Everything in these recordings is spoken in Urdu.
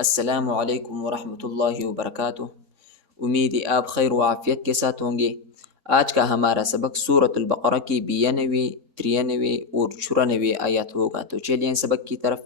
السلام علیکم ورحمۃ اللہ وبرکاتہ۔ امید ہے آپ خیر و عافیت کے ساتھ ہوں گے۔ آج کا ہمارا سبق سورۃ البقرہ کی 92، 93 اور 94 آیات ہوگا، تو چلیے سبق کی طرف۔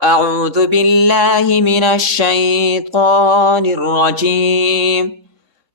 اعوذ باللہ من الشیطان الرجیم،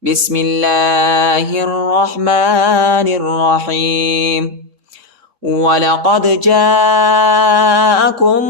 بسم اللہ الرحمن الرحیم۔ وَلَقَدْ جَاءَكُم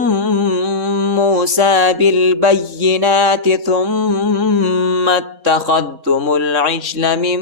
مُوسَىٰ بِالْبَيِّنَاتِ ثُمَّ اتَّخَذْتُمُ الْعِجْلَ مِن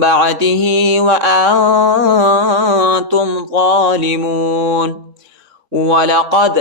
بَعْدِهِ وَأَنتُمْ ظَالِمُونَ۔ وَلَقَدْ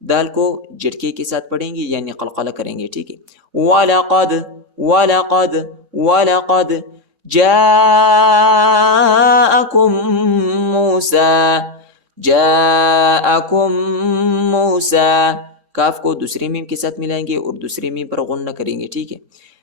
دال کو جھٹکے کے ساتھ پڑھیں گے، یعنی قلقلہ کریں گے، ٹھیک ہے۔ وَلَقَدْ جَاءَكُم مُوسَىٰ، کاف کو دوسری میم کے ساتھ ملائیں گے اور دوسری میم پر غنہ کریں گے، ٹھیک ہے۔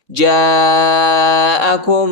جَاءَكُم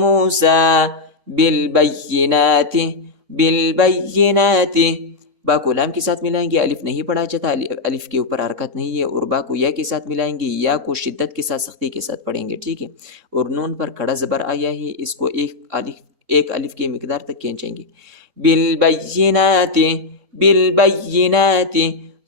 مُوسَىٰ بالبینات، با کو لام کے ساتھ ملائیں گے، الف نہیں پڑھا جاتا، الف کے اوپر حرکت نہیں ہے، اور با کو یا کے ساتھ ملائیں گے، یا کو شدت کے ساتھ، سختی کے ساتھ پڑھیں گے، ٹھیک ہے۔ اور نون پر کھڑا زبر آیا ہے، اس کو ایک الف کی مقدار تک کھینچیں گے۔ بالبینات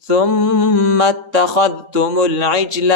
ثم اتخذتم العجل،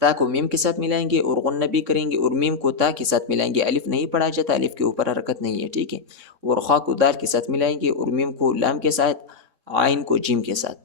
تا کو میم کے ساتھ ملائیں گے اور غنہ بھی کریں گے، اور میم کو تا کے ساتھ ملائیں گے، الف نہیں پڑھا جاتا، الف کے اوپر حرکت نہیں ہے، ٹھیک ہے۔ اور خا کو دال کے ساتھ ملائیں گے، اور میم کو لام کے ساتھ، عین کو جیم کے ساتھ۔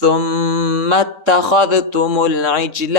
ثم اتخذتم العجل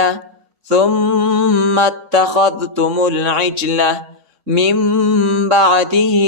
من بعده،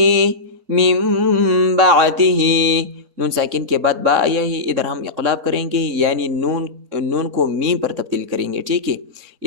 نون ساکن کے بعد با آیا ہے، ادھر ہم اقلاب کریں گے، یعنی نون کو میم پر تبدیل کریں گے، ٹھیک ہے۔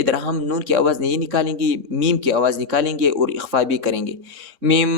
ادھر ہم نون کی آواز نہیں نکالیں گے، میم کی آواز نکالیں گے اور اخفا بھی کریں گے۔ من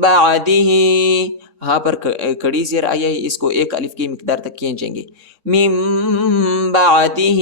بعده، ہاں پر کڑی زیر آیا ہے، اس کو ایک الف کی مقدار تک کھینچیں گے۔ من بعده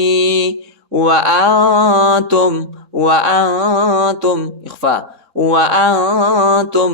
وانتم اخفا، وانتم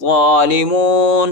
ظالمون،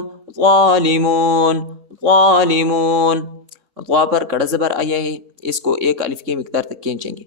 ضا پر کڑا زبر آیا ہے، اس کو ایک الف کی مقدار تک کھینچیں گے،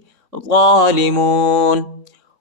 ظالمون۔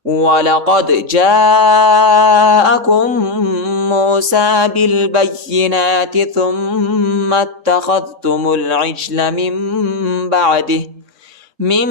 وَلَقَدْ جَاءَكُم مُوسَىٰ بِالْبَيِّنَاتِ ثُمَّ اتَّخَذْتُمُ الْعِجْلَ مِن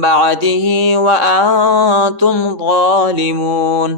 بَعْدِهِ وَأَنتُمْ ظَالِمُونَ۔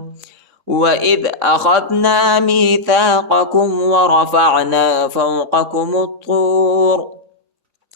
وَإِذْ أَخَذْنَا مِيثَاقَكُمْ وَرَفَعْنَا فَوْقَكُمُ الطُّورَ،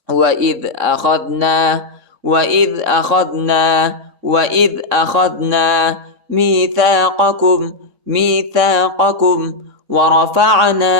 وَإِذْ أَخَذْنَا مِيثَاقَكُمْ ورفعنا،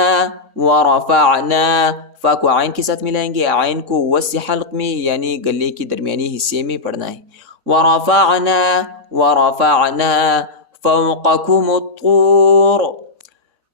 فا کو عین کے ساتھ ملائیں گے، عین کو وسع حلق میں یعنی گلے کی درمیانی حصے میں پڑھنا ہے۔ ورفعنا فوقكم الطور،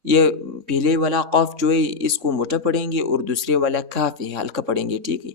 یہ پہلے والا قاف جو ہے اس کو موٹا پڑھیں گے، اور دوسرے والا کاف ہے ہلکا پڑھیں گے، ٹھیک ہے۔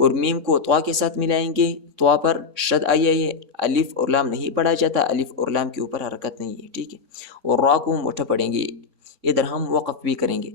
اور میم کو طوا کے ساتھ ملائیں گے، طوا پر شد آیا ہے، الف اور لام نہیں پڑھا جاتا، الف اور لام کے اوپر حرکت نہیں ہے، ٹھیک ہے۔ اور را کو موٹا پڑھیں گے، ادھر ہم وقف بھی کریں گے۔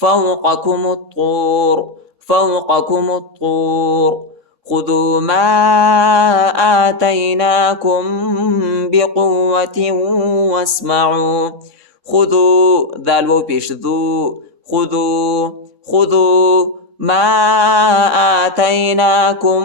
فوقكم الطور خذوا ما آتيناكم بقوة واسمعوا، خذوا ذال وہ پیش ذو، خذوا ما آتيناكم،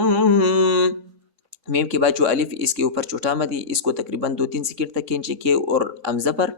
میم کے بعد جو الف اس کے اوپر چھوٹا مد ہے، اس کو تقریباً 2-3 سیکنڈ تک کھینچیں گے، اور حمزہ پر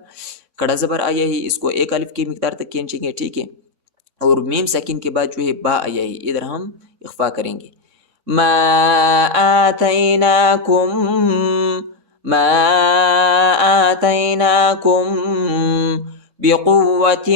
کڑا زبر آیا ہے، اس کو ایک الف کی مقدار تک کھینچیں گے، ٹھیک ہے۔ اور میم ساکن کے بعد جو ہے با آیا ہے، ادھر ہم اخفا کریں گے۔ ما آتيناكم بقوة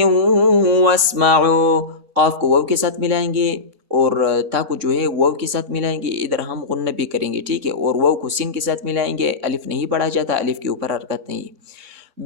واسمعوا، قاف کو واو کے ساتھ ملائیں گے، اور تا کو جو ہے واو کے ساتھ ملائیں گے، ادھر ہم غنہ بھی کریں گے، ٹھیک ہے۔ اور واو کو سین کے ساتھ ملائیں گے، الف نہیں پڑھا جاتا، الف کے اوپر حرکت نہیں ہے۔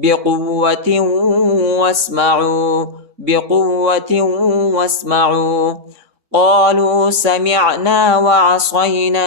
بقوة واسمعوا قالوا سمعنا وعصينا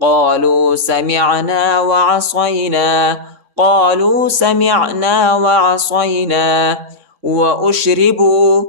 قالوا سمعنا وعصينا قالوا سمعنا وعصينا وأشربوا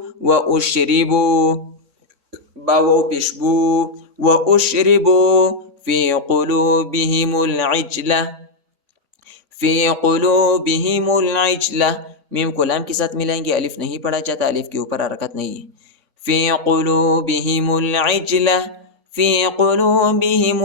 باو بشبو وأشربوا في قلوبهم العجلة میم کو لام کے ساتھ ملائیں گے، الف نہیں پڑھا جاتا، الف کے اوپر حرکت نہیں ہے. فی قلوبہم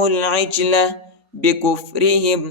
العجلہ بکفرہم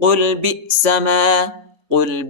قل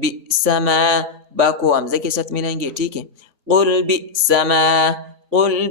بئس ما با کو حمزہ کے ساتھ ملائیں گے، ٹھیک ہے. قل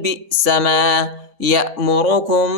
بئس ما یأمرکم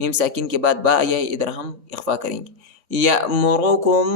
میم ساکن کے بعد با آیا ہے، ادھر ہم اخفا کریں گے. یأمرکم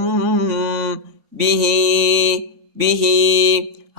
بھی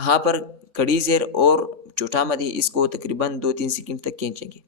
ہاں پر کڑی زیر اور چھوٹا مد ہے، اس کو تقریباً 2-3 سیکنڈ تک کھینچیں گے.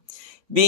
بھی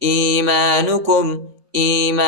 ایمانکم ان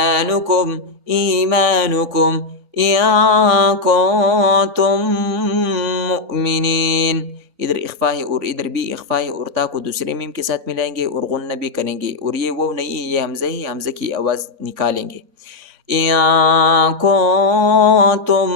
کنتم مؤمنین. ادھر اخفا ہے اور ادھر بھی اخفا ہے، اور تا کو دوسرے میم کے ساتھ ملائیں گے اور غنہ بھی کریں گے، اور یہ وہ نہیں ہے، یہ حمزہ ہے، حمزہ کی آواز نکالیں گے. ان کنتم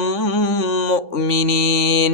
مؤمنین.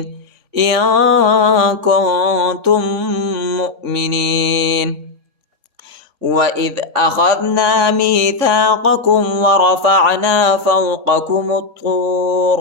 وَإِذْ أَخَذْنَا مِيثَاقَكُمْ وَرَفَعْنَا فَوْقَكُمُ الطُّورَ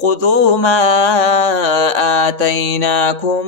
خُذُوا مَا آتَيْنَاكُمْ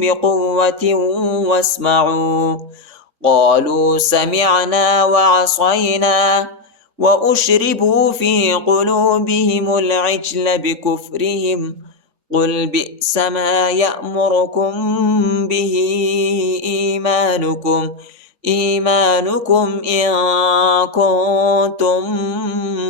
بِقُوَّةٍ وَاسْمَعُوا قَالُوا سَمِعْنَا وَعَصَيْنَا وَأُشْرِبُوا فِي قُلُوبِهِمُ الْعِجْلَ بِكُفْرِهِمْ قُلْ بِئْسَ مَا يَأْمُرُكُمْ بِهِ إيمانكم إن كنتم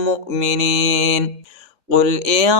مؤمنين. قل إن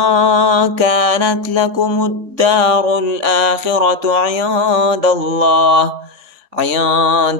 كانت لكم الدار الآخرة عند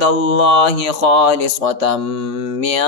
الله خالصة من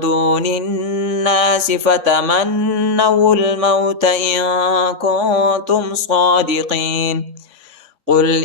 دون الناس فتمنوا الموت إن كنتم صادقين. قل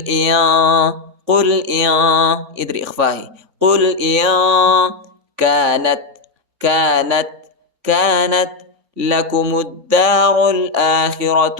إن ادھر اخفا ہے. قل إن كانت لكم الدار الآخرة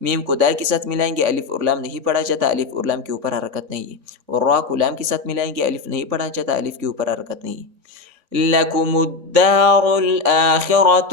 میم کو دال کے ساتھ ملائیں گے، الف اور لام نہیں پڑھا جاتا، الف اور لام کے اوپر حرکت نہیں ہے. اور را کو لام کے ساتھ ملائیں گے، الف نہیں پڑھا جاتا، الف کے اوپر حرکت نہیں ہے. لكم الدار الآخرة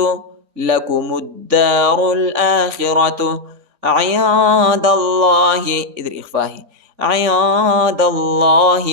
عند الله ادھر اخفا ہے. عند الله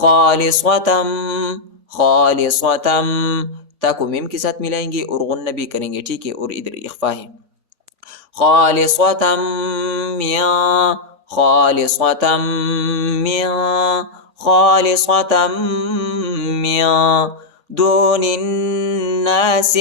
خالصة تا کو میم کے ساتھ ملائیں گے اور غنہ بھی کریں گے، ٹھیک ہے. اور ادھر اخفا ہے. خالصة من دون الناس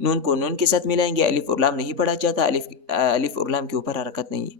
نون کو نون کے ساتھ ملائیں گے، الف اور لام نہیں پڑھا جاتا، الف اور لام کے اوپر حرکت نہیں ہے.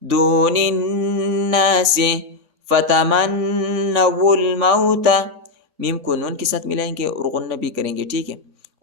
دون الناس فتمنوا الموت میم کو نون کے ساتھ ملائیں گے اور غنہ بھی کریں گے، ٹھیک ہے.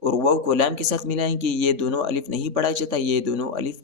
اور واو کو لام کے ساتھ ملائیں گے، یہ دونوں الف نہیں پڑھا جاتا، یہ دونوں الف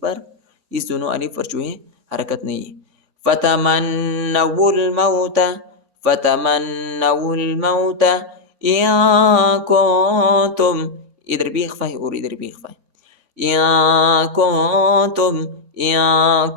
پر جو ہے حرکت نہیں ہے. فتمنوا الموت ان کنتم ادھر بھی اخفا ہے اور ادھر بھی اخفا ہے. ان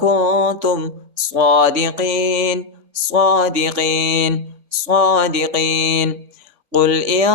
کنتم صادقين. قل إن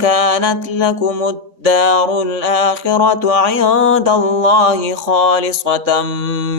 كانت لكم الدار الآخرة عند الله خالصة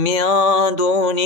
من دون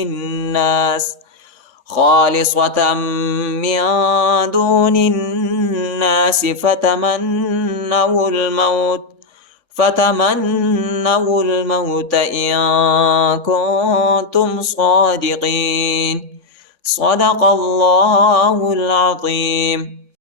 الناس فتمنوا الموت إن كنتم صادقين. صدق الله العظيم.